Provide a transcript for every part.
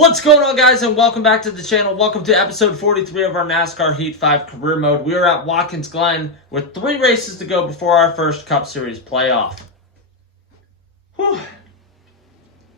What's going on, guys, and welcome back to the channel. Welcome to episode 43 of our NASCAR Heat 5 career mode. We are at Watkins Glen with 3 races to go before our first Cup Series playoff. Whew.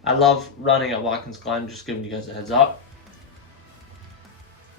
I love running at Watkins Glen, just giving you guys a heads up.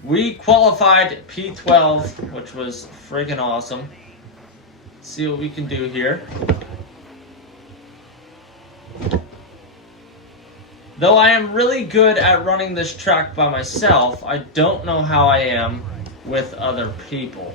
We qualified P12, which was freaking awesome. Let's see what we can do here. Though I am really good at running this track by myself, I don't know how I am with other people.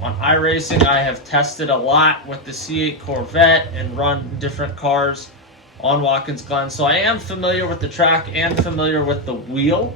On iRacing, I have tested a lot with the C8 Corvette and run different cars on Watkins Glen, so I am familiar with the track and familiar with the wheel.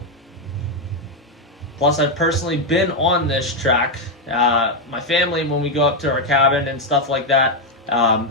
Plus, I've personally been on this track. My family, when we go up to our cabin and stuff like that,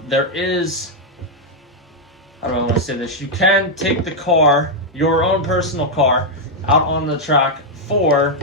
there is... How do I want to say this? You can take the car, your own personal car, out on the track for,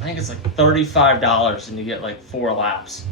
I think it's like $35, and you get like 4 laps.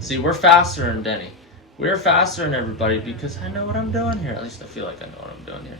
See, we're faster than Denny. We're faster than everybody because I know what I'm doing here. At least I feel like I know what I'm doing here.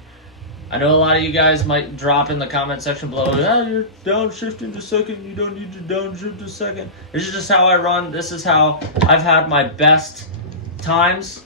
I know a lot of you guys might drop in the comment section below, "Yeah, you're downshifting to second. You don't need to downshift to second." This is just how I run. This is how I've had my best times.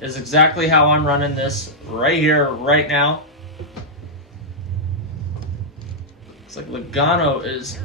Is exactly how I'm running this right here, right now. It's like Logano is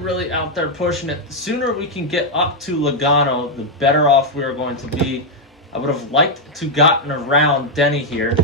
really out there pushing it. The sooner we can get up to Logano, the better off we are going to be. I would have liked to gotten around Denny here,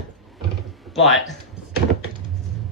but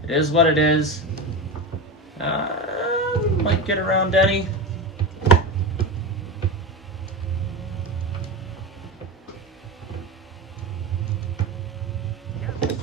it is what it is. Might get around Denny.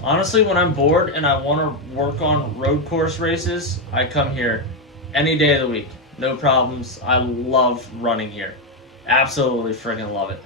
Honestly, when I'm bored and I want to work on road course races, I come here any day of the week. No problems. I love running here. Absolutely freaking love it.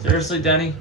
Seriously, Denny?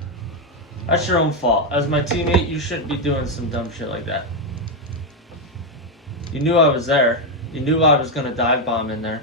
That's your own fault. As my teammate, you shouldn't be doing some dumb shit like that. You knew I was there. You knew I was going to dive bomb in there.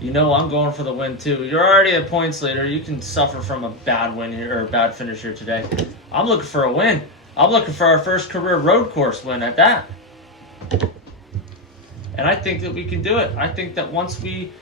You know I'm going for the win too. You're already a points leader. You can suffer from a bad win here or a bad finish here today. I'm looking for a win. I'm looking for our first career road course win at that. And I think that we can do it. I think that once we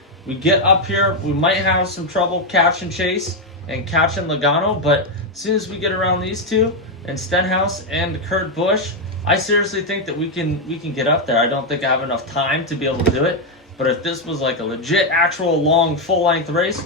get up here, we might have some trouble catching Chase and catching Logano, but as soon as we get around these two and Stenhouse and Kurt Busch, I seriously think that we can get up there. I don't think I have enough time to be able to do it. But if this was like a legit, actual, long, full-length race,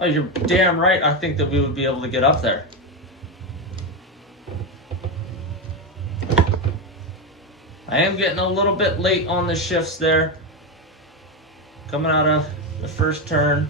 oh, you're damn right, I think that we would be able to get up there. I am getting a little bit late on the shifts there. Coming out of the first turn.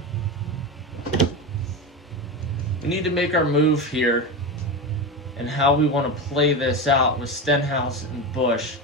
We need to make our move here and how we want to play this out with Stenhouse and Busch.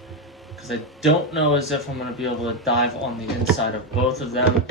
I don't know as if I'm going to be able to dive on the inside of both of them.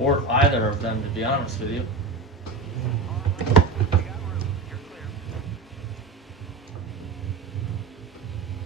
Or either of them, to be honest with you.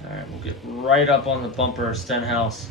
Alright, we'll get right up on the bumper of Stenhouse.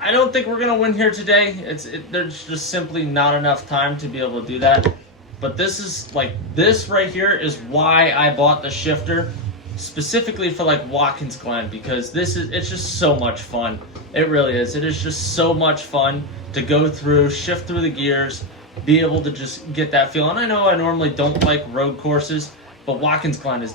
I don't think we're going to win here today. There's just simply not enough time to be able to do that. But this is like, this right here is why I bought the shifter specifically for like Watkins Glen, because it's just so much fun. It really is. It is just so much fun to go through, shift through the gears, be able to just get that feel. And I know I normally don't like road courses, but Watkins Glen is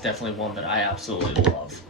definitely one that I absolutely love.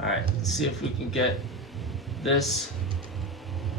Alright, let's see if we can get this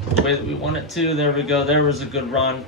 the way that we want it to. There we go. There was a good run.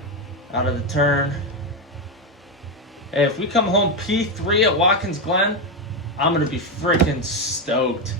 Out of the turn. Hey, if we come home P3 at Watkins Glen, I'm going to be freaking stoked.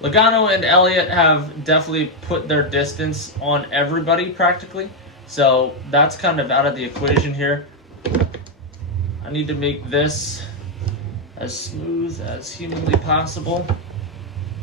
Logano and Elliott have definitely put their distance on everybody practically. So that's kind of out of the equation here. I need to make this as smooth as humanly possible.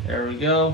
There we go.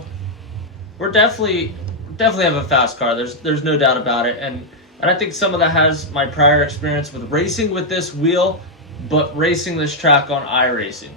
We're definitely have a fast car. There's no doubt about it, and I think some of that has my prior experience with racing with this wheel, but racing this track on iRacing.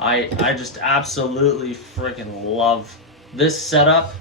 I just absolutely freaking love this setup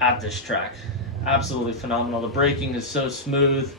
at this track. Absolutely phenomenal. The braking is so smooth.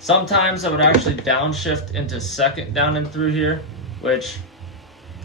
Sometimes I would actually downshift into second down and through here, which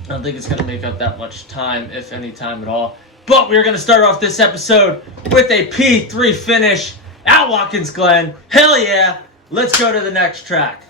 I don't think it's going to make up that much time, if any time at all. But we're going to start off this episode with a P3 finish at Watkins Glen. Hell yeah! Let's go to the next track.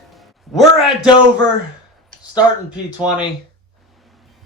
We're at Dover, starting P20.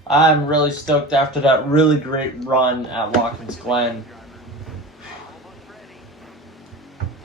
I'm really stoked after that really great run at Watkins Glen.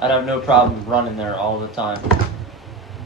I'd have no problem running there all the time.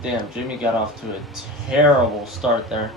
Damn, Jimmy got off to a terrible start there.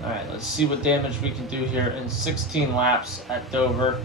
Alright, let's see what damage we can do here in 16 laps at Dover.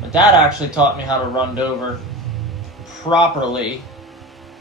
My dad actually taught me how to run Dover properly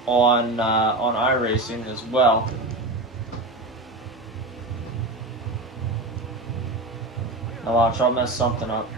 on iRacing as well. Now watch, I'll mess something up.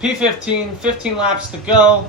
P15, 15 laps to go.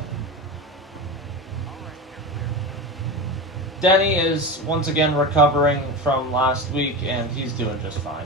Denny is once again recovering from last week, and he's doing just fine.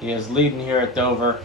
He is leading here at Dover.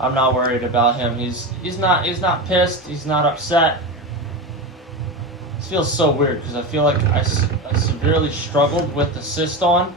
I'm not worried about him. He's not pissed. He's not upset. This feels so weird because I feel like I severely struggled with assist on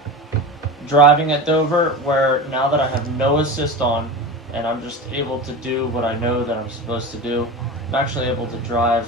driving at Dover, where now that I have no assist on and I'm just able to do what I know that I'm supposed to do, I'm actually able to drive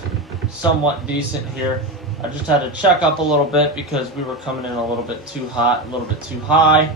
somewhat decent here. I just had to check up a little bit because we were coming in a little bit too hot, a little bit too high.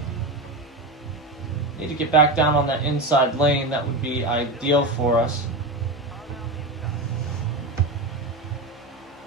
Need to get back down on that inside lane. That would be ideal for us.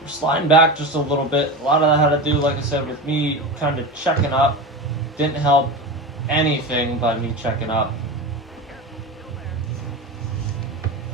We're sliding back just a little bit. A lot of that had to do, like I said, with me kind of checking up. Didn't help anything by me checking up.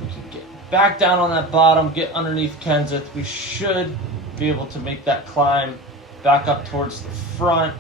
We can get back down on that bottom, get underneath Kenseth. We should be able to make that climb back up towards the front.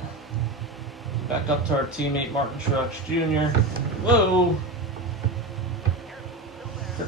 Back up to our teammate Martin Truex Jr. Whoa!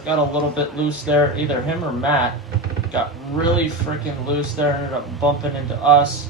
Got a little bit loose there. Either him or Matt got really freaking loose there. Ended up bumping into us.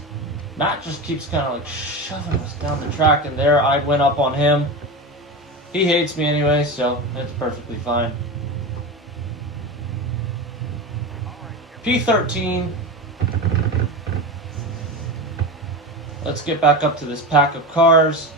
Matt just keeps kind of like shoving us down the track, and there I went up on him. He hates me anyway, so it's perfectly fine. P13. Let's get back up to this pack of cars.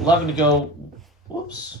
11 to go. Whoops.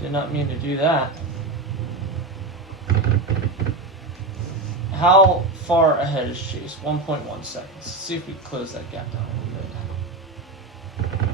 Did not mean to do that. How far ahead is Chase? 1.1 seconds. Let's see if we can close that gap down a little bit.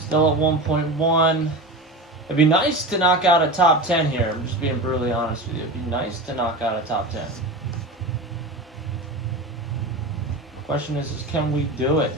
Still at 1.1. It'd be nice to knock out a top 10 here. I'm just being brutally honest with you. It'd be nice to knock out a top 10. Question is can we do it?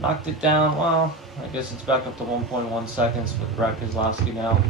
Knocked it down. Well, I guess it's back up to 1.1 seconds with Brett Keselowski now.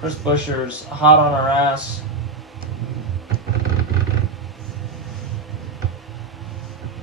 Chris Buescher's hot on our ass.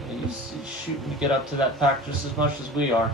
He's shooting to get up to that pack just as much as we are.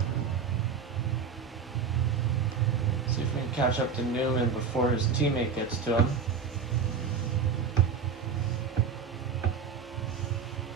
See if we can catch up to Newman before his teammate gets to him.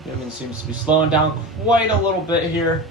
Newman seems to be slowing down quite a little bit here.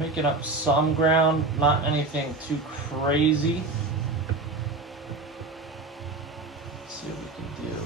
Making up some ground, not anything too crazy. Let's see what we can do.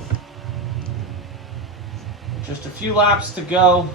Just a few laps to go.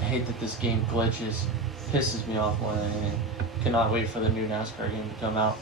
I hate that this game glitches. Pisses me off more than anything. Cannot wait for the new NASCAR game to come out.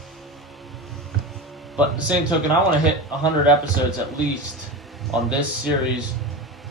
But the same token, I want to hit 100 episodes at least on this series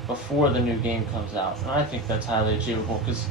before the new game comes out. And I think that's highly achievable because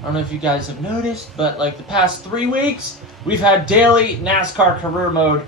I don't know if you guys have noticed, but like the past 3 weeks, we've had daily NASCAR career mode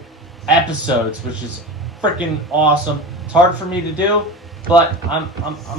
episodes, which is freaking awesome. It's hard for me to do, but I'm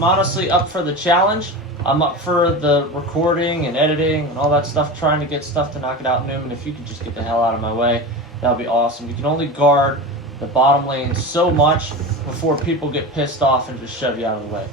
honestly up for the challenge. I'm up for the recording and editing and all that stuff, trying to get stuff to knock it out. Newman, if you could just get the hell out of my way, that would be awesome. You can only guard the bottom lane so much before people get pissed off and just shove you out of the way.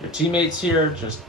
Your teammates here, just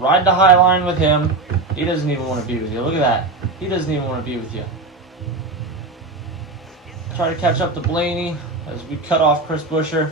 ride the high line with him. He doesn't even want to be with you. Look at that. He doesn't even want to be with you. Try to catch up to Blaney as we cut off Chris Buescher.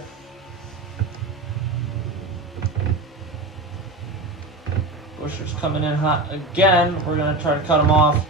Buescher's coming in hot again. We're going to try to cut him off.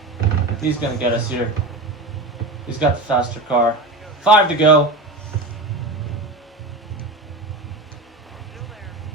He's going to get us here. He's got the faster car. 5 to go.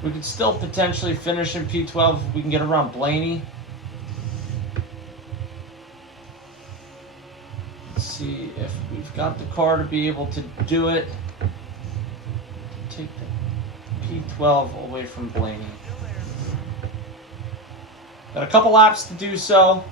We could still potentially finish in P12 if we can get around Blaney. Let's see if we've got the car to be able to do it. Take the P12 away from Blaney. Got a couple laps to do so.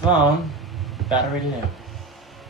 Phone, battery low.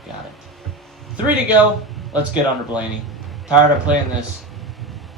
Got it. 3 to go. Let's get under Blaney. Tired of playing this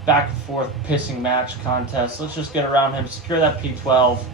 back and forth pissing match contest. Let's just get around him, secure that P12,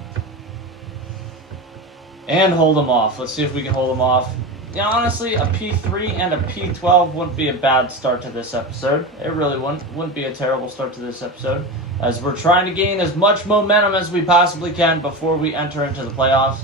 and hold him off. Let's see if we can hold him off. Yeah, honestly, a P3 and a P12 wouldn't be a bad start to this episode. It really wouldn't be a terrible start to this episode, as we're trying to gain as much momentum as we possibly can before we enter into the playoffs.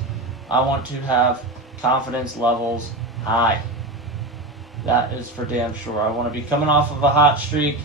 I want to have confidence levels high. That is for damn sure. I want to be coming off of a hot streak.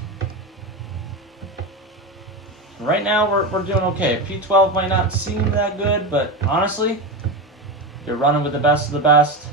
Right now, we're doing okay. P12 might not seem that good, but honestly, you're running with the best of the best.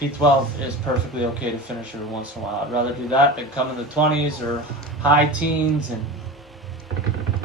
P12 is perfectly okay to finish every once in a while. I'd rather do that than come in the 20s or high teens. And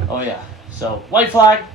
oh yeah. So, white flag.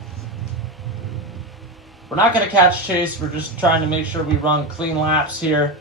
We're not going to catch chase. We're just trying to make sure we run clean laps here.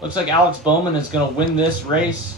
Looks like Alex Bowman is going to win this race.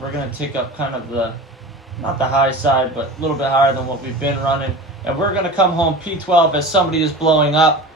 We're going to take up kind of the, not the high side, but a little bit higher than what we've been running. And we're going to come home P12 as somebody is blowing up.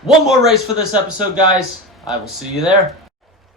One more race for this episode, guys. I will see you there.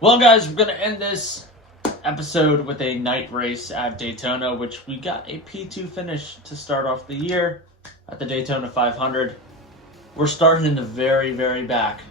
Well, guys, we're going to end this episode with a night race at Daytona, which we got a P2 finish to start off the year at the Daytona 500. We're starting in the very, very back.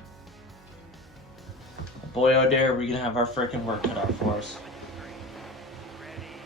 Boy, oh dear, we're going to have our freaking work cut out for us.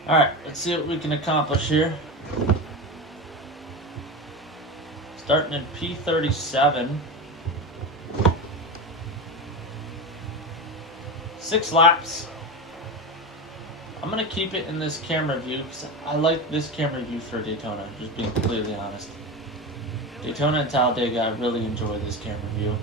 Alright, let's see what we can accomplish here. Starting in P37. 6 laps. I'm going to keep it in this camera view because I like this camera view for Daytona, just being completely honest. Daytona and Talladega, I really enjoy this camera view.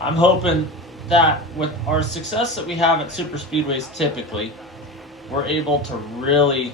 I'm hoping that with our success that we have at super speedways typically, we're able to really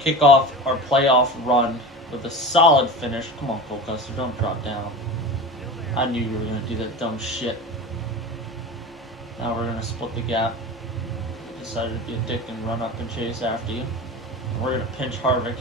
kick off our playoff run with a solid finish. Come on, Cole Custer, don't drop down. I knew you were going to do that dumb shit. Now we're going to split the gap. Decided to be a dick and run up and chase after you. And we're going to pinch Harvick.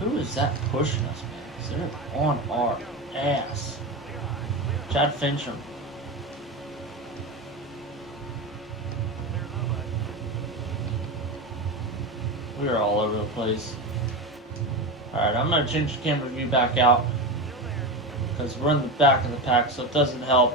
Who is that pushing us, man? They're on our ass. Chad Fincham. We are all over the place. Alright, I'm going to change the camera view back out because we're in the back of the pack, so it doesn't help.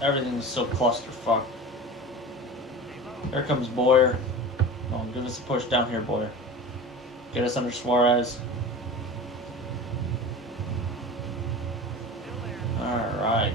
Everything's so clusterfuck. Here comes Boyer. Come on, give us a push down here, Boyer. Get us under Suarez. Alright.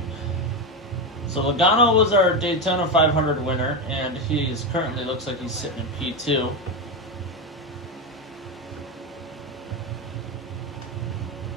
So Logano was our Daytona 500 winner, and he currently looks like he's sitting in P2.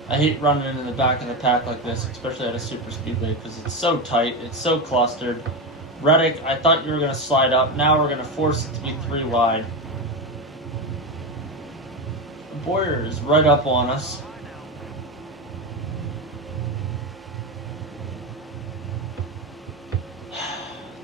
I hate running in the back of the pack like this, especially at a super speedway, because it's so tight, it's so clustered. Reddick, I thought you were going to slide up. Now we're going to force it to be 3 wide. Boyer is right up on us.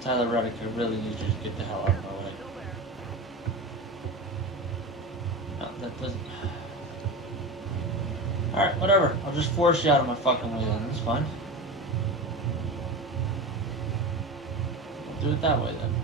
Tyler Reddick, I really need you to get the hell out of my way. No, Doesn't... Alright, whatever. I'll just force you out of my fucking way then. That's fine. I'll do it that way then.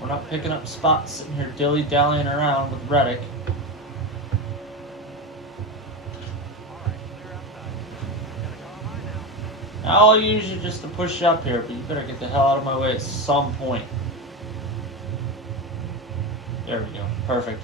We're not picking up spots sitting here dilly-dallying around with Reddick. I'll use you just to push you up here, but you better get the hell out of my way at some point. There we go. Perfect.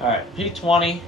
Alright, P20.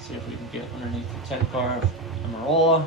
See if we can get underneath the 10 car of Amarola.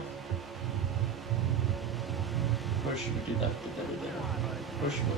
Where should we do that? Put that there. Where should we?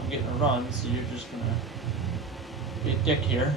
I'm getting a run, so you're just gonna be a dick here.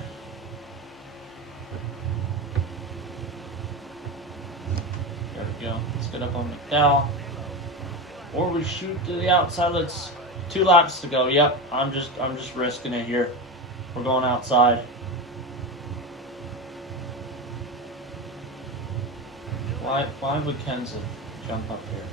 There we go. Let's get up on McDowell. Or we shoot to the outside. Let's 2 laps to go. Yep, I'm just risking it here. We're going outside. Why would Kenza jump up here?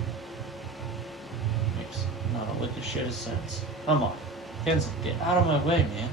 Makes not a lick of shit of sense. Come on. Kenza, get out of my way, man.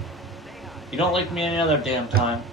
You don't like me any other damn time.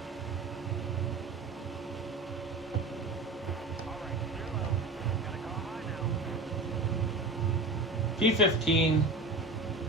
P15.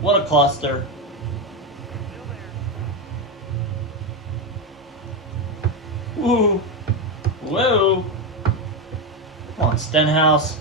What a cluster. Woo. Whoa. Come on, Stenhouse.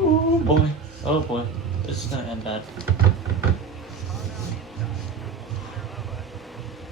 Oh boy. Oh boy. This is gonna end bad.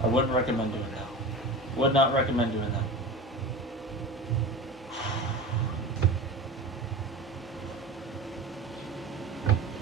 I wouldn't recommend doing that. Would not recommend doing that.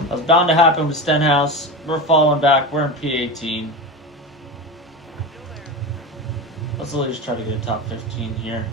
That was bound to happen with Stenhouse. We're falling back. We're in P18. Let's at least try to get a top 15 here.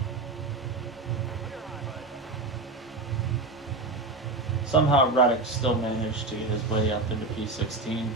Somehow Reddick still managed to get his way up into P16.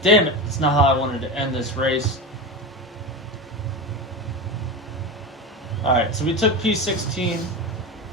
Damn it, that's not how I wanted to end this race. Alright, so we took P16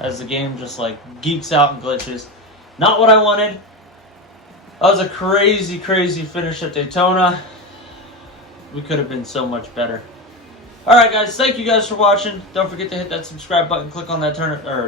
as the game just like geeks out and glitches. Not what I wanted. That was a crazy, crazy finish at Daytona. We could have been so much better. Alright guys, thank you guys for watching. Don't forget to hit that subscribe button, click on that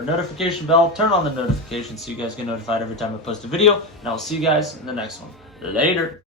notification bell, turn on the notifications so you guys get notified every time I post a video, and I'll see you guys in the next one. Later.